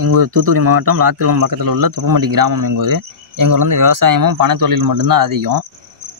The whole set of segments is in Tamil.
எங்கள் ஊர் தூத்துக்குடி மாவட்டம் லாத்திகுளம் பக்கத்தில் உள்ள துப்பம்பட்டி கிராமம் எங்கள் ஊர் வந்து விவசாயமும் பனைத்தொழில் மட்டும்தான் அதிகம்.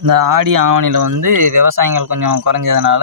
இந்த ஆடி ஆவணியில் வந்து விவசாயங்கள் கொஞ்சம் குறைஞ்சதுனால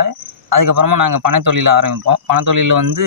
அதுக்கப்புறமா நாங்கள் பனைத்தொழில் ஆரம்பிப்போம். பனைத்தொழிலில் வந்து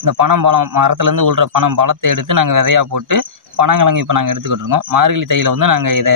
இந்த பனம் மரத்துலேருந்து உள்ற பழத்தை எடுத்து நாங்கள் விதையாக போட்டு பனங்கிழங்கு இப்போ நாங்கள் எடுத்துக்கிட்டு இருக்கோம். மார்கழி தையில் வந்து நாங்கள் இதை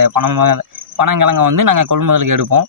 பனங்கிழங்கை வந்து நாங்கள் கொள்முதலுக்கு எடுப்போம்.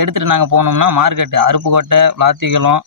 எடுத்துகிட்டு நாங்கள் போனோம்னா மார்க்கெட்டு அருப்புக்கோட்டை, லாத்திகுளம்,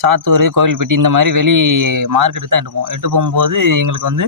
சாத்தூர், கோவில்பட்டி இந்த மாதிரி வெளி மார்க்கெட்டு தான் எட்டு போகும்போது எங்களுக்கு வந்து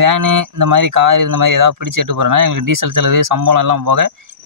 வேனு இந்த மாதிரி கார் இந்த மாதிரி ஏதாவது பிடிச்சி எட்டு போகிறனால எங்களுக்கு டீசல் செலவு சம்பளம் எல்லாம் போக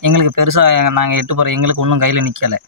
எங்களுக்கு பெருசாக நாங்கள் எட்டு போகிற எங்களுக்கு ஒன்றும் கையில் நிற்கலை.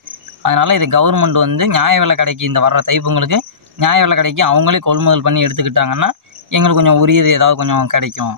அதனால் இது கவர்மெண்ட் வந்து நியாய விலை கடைக்கு இந்த வர்ற தைப்பொங்கலுக்கு நியாய விலை கடைக்கு அவங்களே கொள்முதல் பண்ணி எடுத்துக்கிட்டாங்கன்னா எங்களுக்கு கொஞ்சம் உரியது ஏதாவது கொஞ்சம் கிடைக்கும்.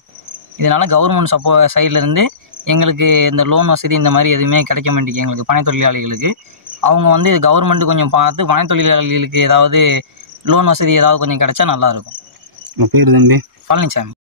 இதனால் கவர்மெண்ட் சைட்லேருந்து எங்களுக்கு இந்த லோன் வசதி இந்த மாதிரி எதுவுமே கிடைக்க மாட்டேங்குது எங்களுக்கு பனை தொழிலாளிகளுக்கு. அவங்க வந்து கவர்மெண்ட்டு கொஞ்சம் பார்த்து பனை தொழிலாளிகளுக்கு ஏதாவது லோன் வசதி ஏதாவது கொஞ்சம் கிடைச்சா நல்லாயிருக்கும். பேர் தம்பி? பழனிசாமி.